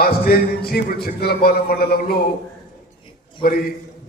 ఆ స్టేజ్ నుంచి ఇప్పుడు చింతలపాలెం మండలంలో మరి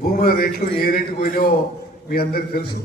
భూముల రేట్లు ఏ రేటు పోయినో మీ అందరికి తెలుసు.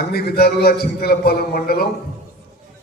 అన్ని విధాలుగా చింతలపాలెం మండలం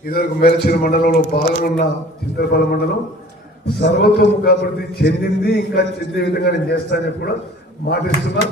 ఇదివరకు మేలచెరు మండలంలో పాల్గొన్న చింతలపాలెం మండలం సర్వతోముఖాభివృద్ధి చెందింది. ఇంకా చెందే విధంగా నేను చేస్తానని కూడా మాటిస్తున్నా.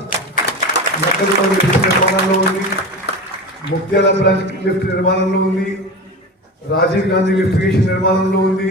మక్కలపల్లి లిఫ్ట్ నిర్మాణంలో ఉంది, ముక్త్యాల బ్రాంచ్ లిఫ్ట్ నిర్మాణంలో ఉంది, రాజీవ్ గాంధీ లిఫ్ట్ ఇరిగేషన్ నిర్మాణంలో ఉంది.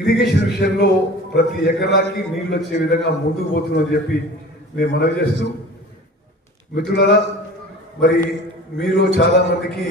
ఇరిగేషన్ విషయంలో ప్రతి ఎకరాకి నీళ్లు వచ్చే విధంగా ముందుకు పోతుందని చెప్పి నేను మనవి చేస్తూ, మిత్రులారా, మరి మీరు చాలా మందికి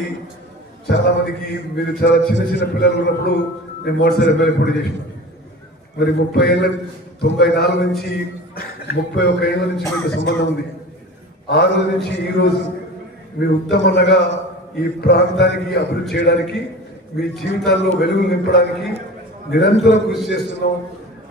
మీరు చాలా చిన్న పిల్లలు ఉన్నప్పుడు నేను మొదటిసారి ఎమ్మెల్యే పోటీ చేసిన. మరి 94 నుంచి 31 ఏళ్ళ నుంచి మీకు సంబంధం ఉంది. ఆ రోజు నుంచి ఈ రోజు మీ ఉత్తమంగా ఈ ప్రాంతానికి అభివృద్ధి చేయడానికి, మీ జీవితాల్లో వెలుగులు నింపడానికి నిరంతరం కృషి చేస్తున్నాం.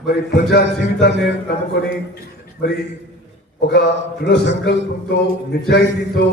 మరి ప్రజా జీవితాన్ని నమ్ముకొని మరి ఒక దృఢ సంకల్పంతో నిజాయితీతో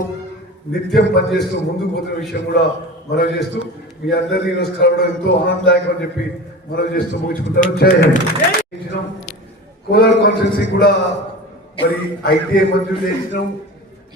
నిత్యం పనిచేస్తూ ముందుకు పోతున్న విషయం కూడా మనవి చేస్తూ, మీ అందరినీ ఈరోజు కలవడం ఎంతో ఆనందదాయకం అని చెప్పి మనవి చేస్తూ ముగించుకుంటారు. జై హింద్. కోలార్ కాన్స్టిట్యున్సీ కూడా మరి ఐటీఐ మంజూరు చేసినాం.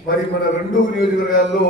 మరి మన 2 నియోజకవర్గాల్లో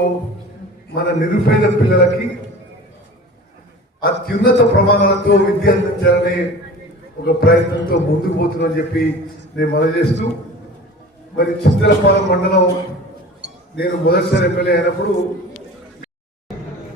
మన నిరుపేద పిల్లలకి అత్యున్నత ప్రమాణాలతో విద్య అందించాలనే ఒక ప్రయత్నంతో ముందుకు పోతుందని చెప్పి నేను మనవి చేస్తూ, మరి చింతలపాలెం మండలం నేను మొదటిసారి ఎమ్మెల్యే అయినప్పుడు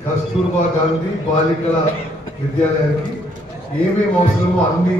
కస్తూర్బా గాంధీ బాలికల విద్యాలయానికి ఏమేమి అవసరమో అన్ని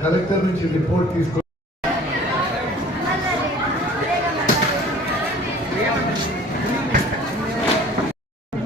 కలెక్టర్ నుంచి రిపోర్ట్ తీసుకొని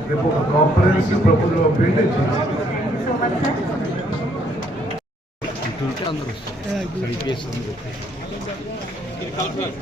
రేపు ఒక కాంప్రహెన్సివ్ ప్రపోజల్ పంపించండి.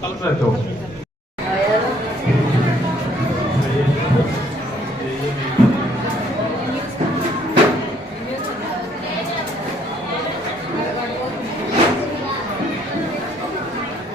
కలెక్టర్